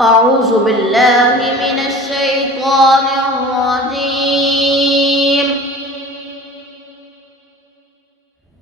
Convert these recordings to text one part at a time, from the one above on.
أعوذ بالله من الشيطان الرجيم.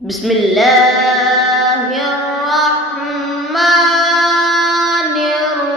بسم الله الرحمن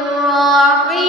الرحيم.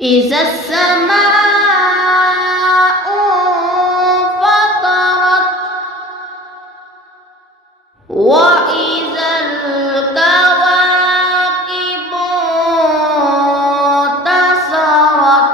إذا السماء انفطرت وإذا الكواكب انتثرت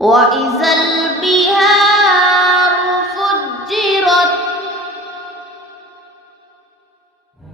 وإذا البحار فجرت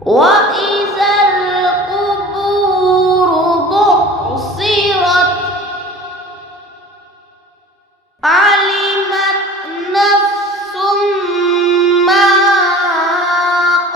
وإذا القبور بعثرت علمت نفس ما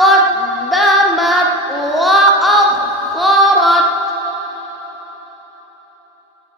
قدمت وأخرت.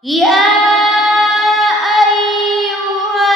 يا أيها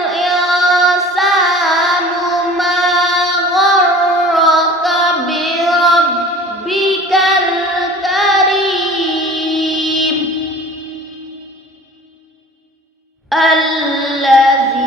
الإنسان ما غرك بربك الكريم الذي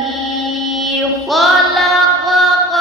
خلقك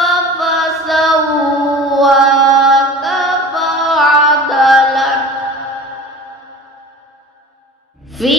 فسواك فعدلك في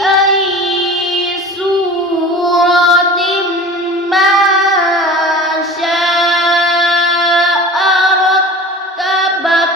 أي صورة ما شاء ركبك.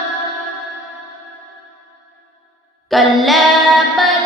كلا بل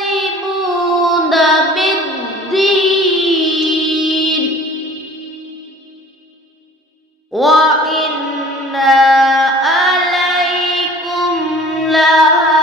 تكذبون بالدين وإن عليكم لحافظين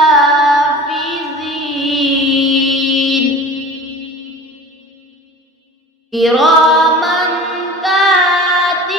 كراما كاتبين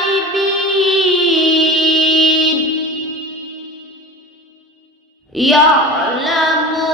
يعلمون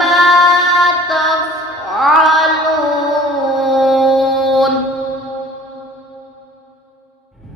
ما تفعلون.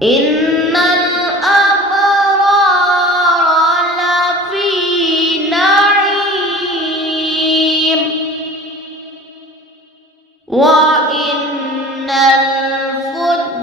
إن الأبرار لفي نعيم وإن الفجار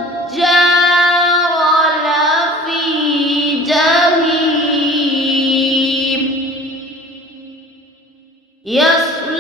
لفي جحيم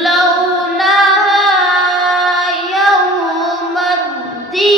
يصلونها يوم الدين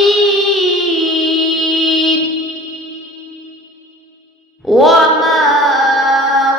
وما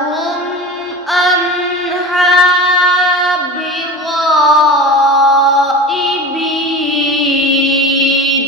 هم عنها بغائبين.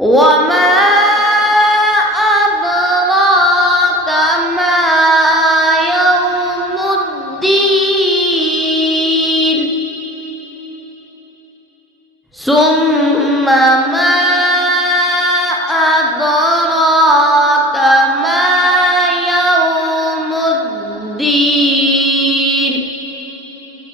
وما أدراك ما يوم الدين ثم ما